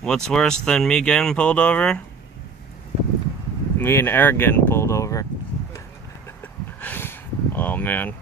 What's worse than me getting pulled over? Me and Eric getting pulled over. Oh man.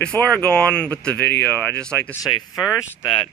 Before I go on with the video, I just like to say first that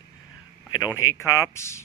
I don't hate cops.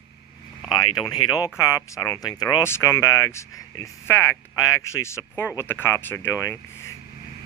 I don't hate all cops. I don't think they're all scumbags. In fact, I actually support what the cops are doing.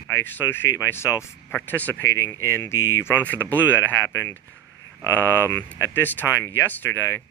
I associate myself participating in the Run for the Blue that happened at this time yesterday.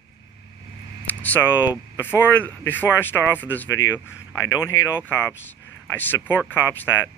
So before I start off with this video, I don't hate all cops. I support cops that,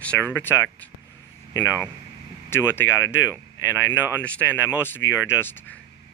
serve and protect, do what they gotta do. And I understand that most of you are just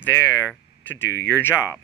there to do your job.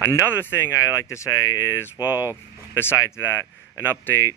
Another thing I like to say is, well, besides that, an update.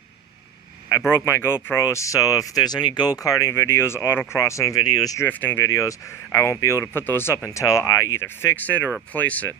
I broke my GoPro, so if there's any go-karting videos, autocrossing videos, drifting videos, I won't be able to put those up until I either fix it or replace it.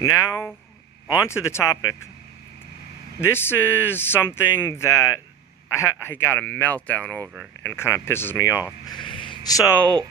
Now, on to the topic. This is something that I got a meltdown over and kind of pisses me off. So,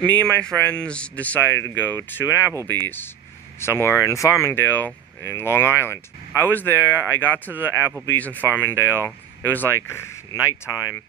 me and my friends decided to go to an Applebee's somewhere in Farmingdale in Long Island. I was there, I got to the Applebee's in Farmingdale. It was like nighttime.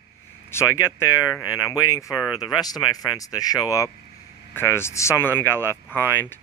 So I get there and I'm waiting for the rest of my friends to show up because some of them got left behind.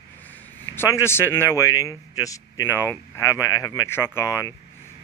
So I'm just sitting there waiting, just, I have my truck on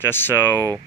just so,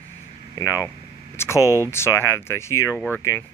it's cold, so I have the heater working.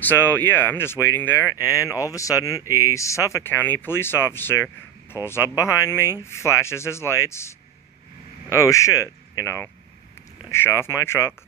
So yeah, I'm just waiting there, and all of a sudden a Suffolk County police officer pulls up behind me, flashes his lights. Oh shit, I shut off my truck,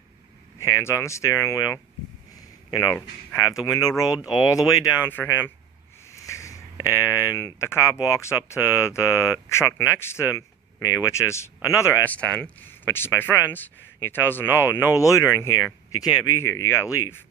hands on the steering wheel, have the window rolled all the way down for him. And the cop walks up to the truck next to me, which is another S10, which is my friend's. He tells him, oh, no loitering here. You can't be here. You gotta leave.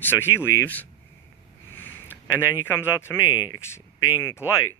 So he leaves. And then he comes up to me, being polite,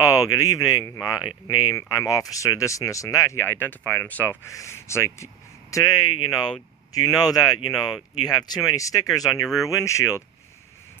oh, good evening, my name, I'm officer this and this and that. He identified himself. It's like, today, do you know that, you have too many stickers on your rear windshield,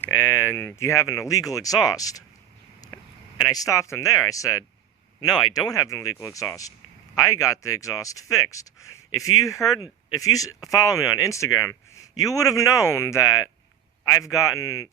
and you have an illegal exhaust? And I stopped him there. I said, no, I don't have an illegal exhaust. I got the exhaust fixed. If you follow me on Instagram, you would have known that I've gotten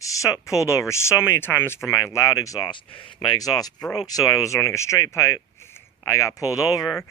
pulled over so many times for my loud exhaust. My exhaust broke, so I was running a straight pipe. I got pulled over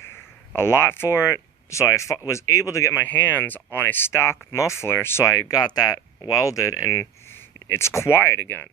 a lot for it, so I was able to get my hands on a stock muffler, so I got that welded, and it's quiet again.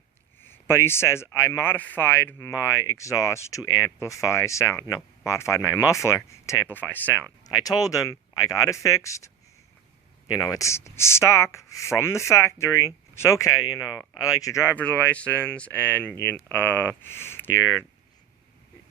But he says, I modified my exhaust to amplify sound. No, modified my muffler to amplify sound. I told him I got it fixed. It's stock from the factory. It's okay, I like your driver's license and your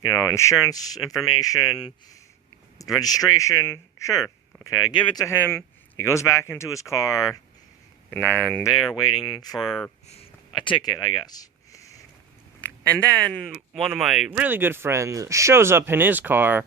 insurance information, registration. Sure. Okay, I give it to him. He goes back into his car, and then they're waiting for a ticket, I guess. And then one of my really good friends shows up in his car,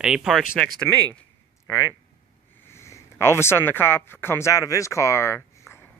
and he parks next to me, right? All of a sudden, the cop comes out of his car,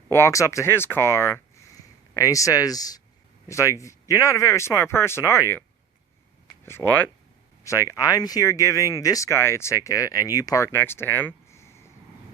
walks up to his car, and he's like, you're not a very smart person, are you? He says, what? He's like, I'm here giving this guy a ticket, and you park next to him.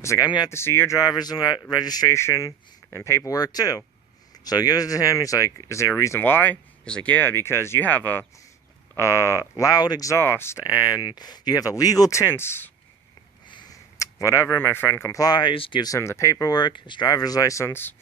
He's like, I'm going to have to see your driver's registration and paperwork, too. So he gives it to him. He's like, is there a reason why? He's like, yeah, because you have a loud exhaust, and you have illegal tints. Whatever, my friend complies, gives him the paperwork, his driver's license,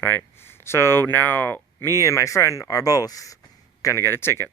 right? So now, me and my friend are both gonna get a ticket.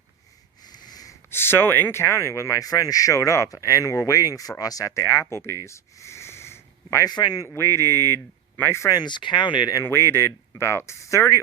So in counting, when my friend showed up and were waiting for us at the Applebee's, my friends counted and waited about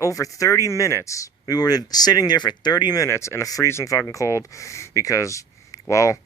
over 30 minutes. We were sitting there for 30 minutes in the freezing fucking cold because, well,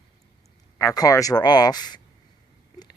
our cars were off,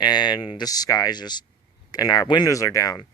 and this guy's and our windows are down.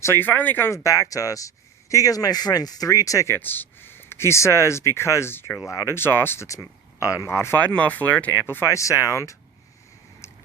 So he finally comes back to us. He gives my friend 3 tickets. He says, because your loud exhaust, it's a modified muffler to amplify sound.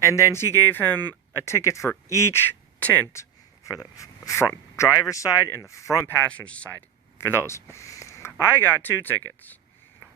And then he gave him a ticket for each tint, for the front driver's side and the front passenger side, for those. I got 2 tickets.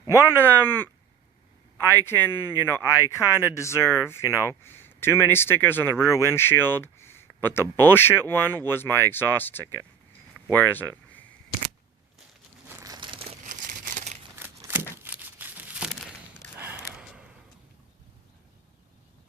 One of them, I kind of deserve, too many stickers on the rear windshield, but the bullshit one was my exhaust ticket. Where is it?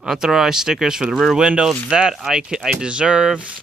Unauthorized stickers for the rear window, that I deserve,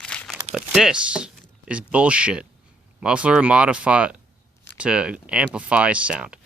but this is bullshit. Muffler modified to amplify sound.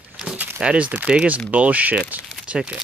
That is the biggest bullshit ticket.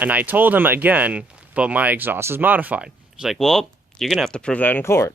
And I told him again, but my exhaust is modified. He's like, well, you're gonna have to prove that in court.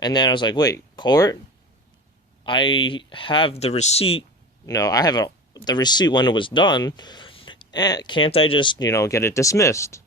And then I was like, wait, court? I have the receipt. No, I have the receipt when it was done. Can't I just, get it dismissed?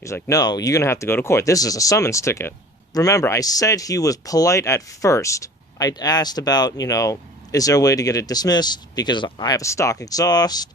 He's like, no, you're gonna have to go to court. This is a summons ticket. Remember, I said he was polite at first. I asked about, is there a way to get it dismissed? Because I have a stock exhaust.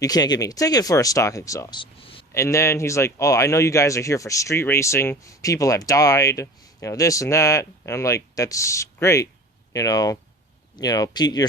You can't give me a ticket for a stock exhaust. And then he's like, oh, I know you guys are here for street racing. People have died, this and that. And I'm like, that's great. You're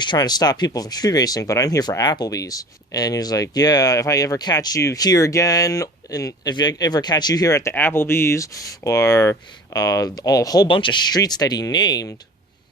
trying to stop people from street racing, but I'm here for Applebee's. And he's like, yeah, if I ever catch you here again, and if I ever catch you here at the Applebee's, or a whole bunch of streets that he named,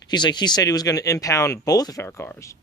he said he was going to impound both of our cars.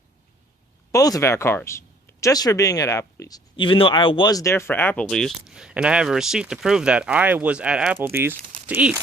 Both of our cars. Just for being at Applebee's. Even though I was there for Applebee's, and I have a receipt to prove that I was at Applebee's to eat.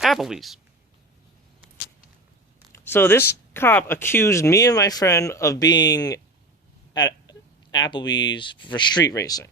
Applebee's. So this cop accused me and my friend of being at Applebee's for street racing.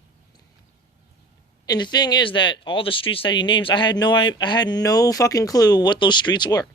And the thing is that all the streets that he names, I had no fucking clue what those streets were.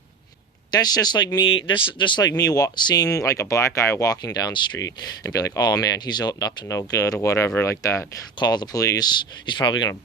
That's just like me. Just like me seeing like a black guy walking down the street and be like, "Oh man, he's up to no good" or whatever like that. Call the police. He's probably gonna,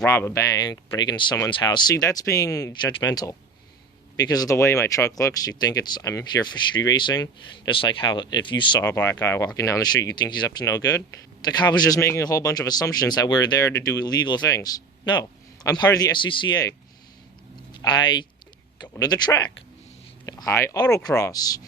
rob a bank, break into someone's house. See, that's being judgmental. Because of the way my truck looks, you think I'm here for street racing. Just like how if you saw a black guy walking down the street, you think he's up to no good. The cop was just making a whole bunch of assumptions that we're there to do illegal things. No, I'm part of the SCCA. I go to the track. I autocross.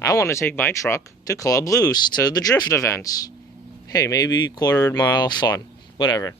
I want to take my truck to Club Loose, to the drift events. Hey, maybe quarter-mile fun. Whatever.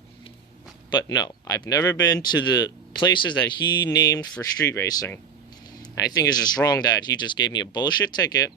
But no, I've never been to the places that he named for street racing. I think it's just wrong that he just gave me a bullshit ticket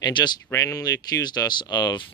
and just randomly accused us of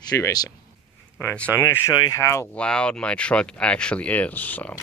street racing. Alright, so I'm going to show you how loud my truck actually is, so...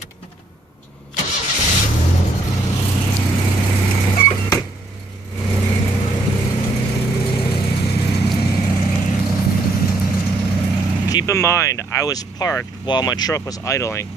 Keep in mind, I was parked while my truck was idling.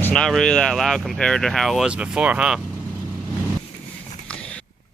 It's not really that loud compared to how it was before, huh?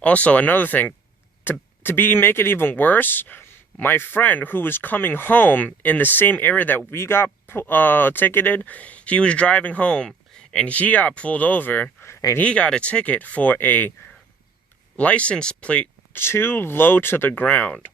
Also, another thing, to make it even worse, my friend who was coming home in the same area that we got ticketed, he was driving home, and he got pulled over, and he got a ticket for a license plate too low to the ground.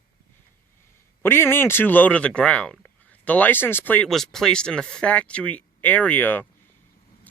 What do you mean too low to the ground? The license plate was placed in the factory area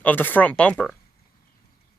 of the front bumper.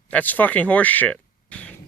That's fucking horseshit.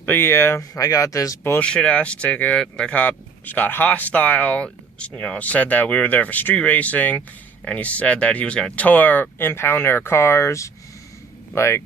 But yeah, I got this bullshit ass ticket. The cop just got hostile, said that we were there for street racing, and he said that he was gonna impound our cars. Like,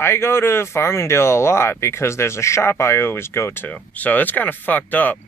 I go to Farmingdale a lot because there's a shop I always go to. So it's kind of fucked up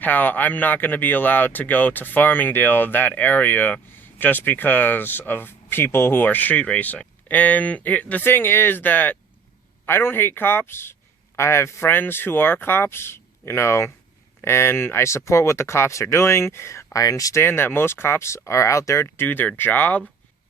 how I'm not going to be allowed to go to Farmingdale, that area, just because of people who are street racing. And the thing is that I don't hate cops. I have friends who are cops, and I support what the cops are doing. I understand that most cops are out there to do their job,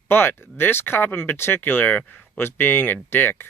but this cop in particular was being a dick.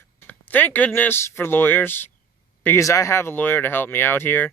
Thank goodness for lawyers, because I have a lawyer to help me out here,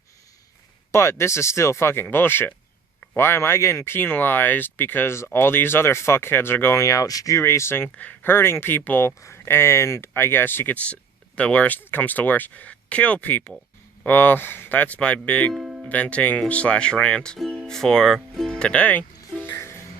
but this is still fucking bullshit. Why am I getting penalized because all these other fuckheads are going out street racing, hurting people, and I guess you could, the worst comes to worst, kill people? Well, that's my big venting / rant for today.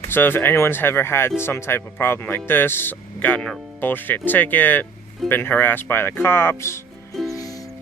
So if anyone's ever had some type of problem like this, gotten a bullshit ticket, been harassed by the cops,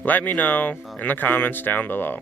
let me know in the comments down below.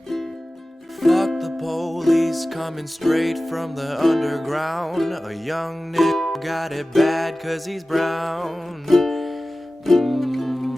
Fuck the police coming straight from the underground. A young nigga got it bad cause he's brown.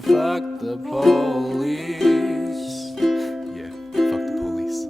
Fuck the police. Yeah, fuck the police.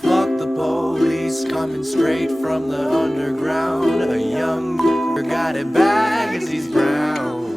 Fuck the police coming straight from the underground. A young nigga got it bad cause he's brown.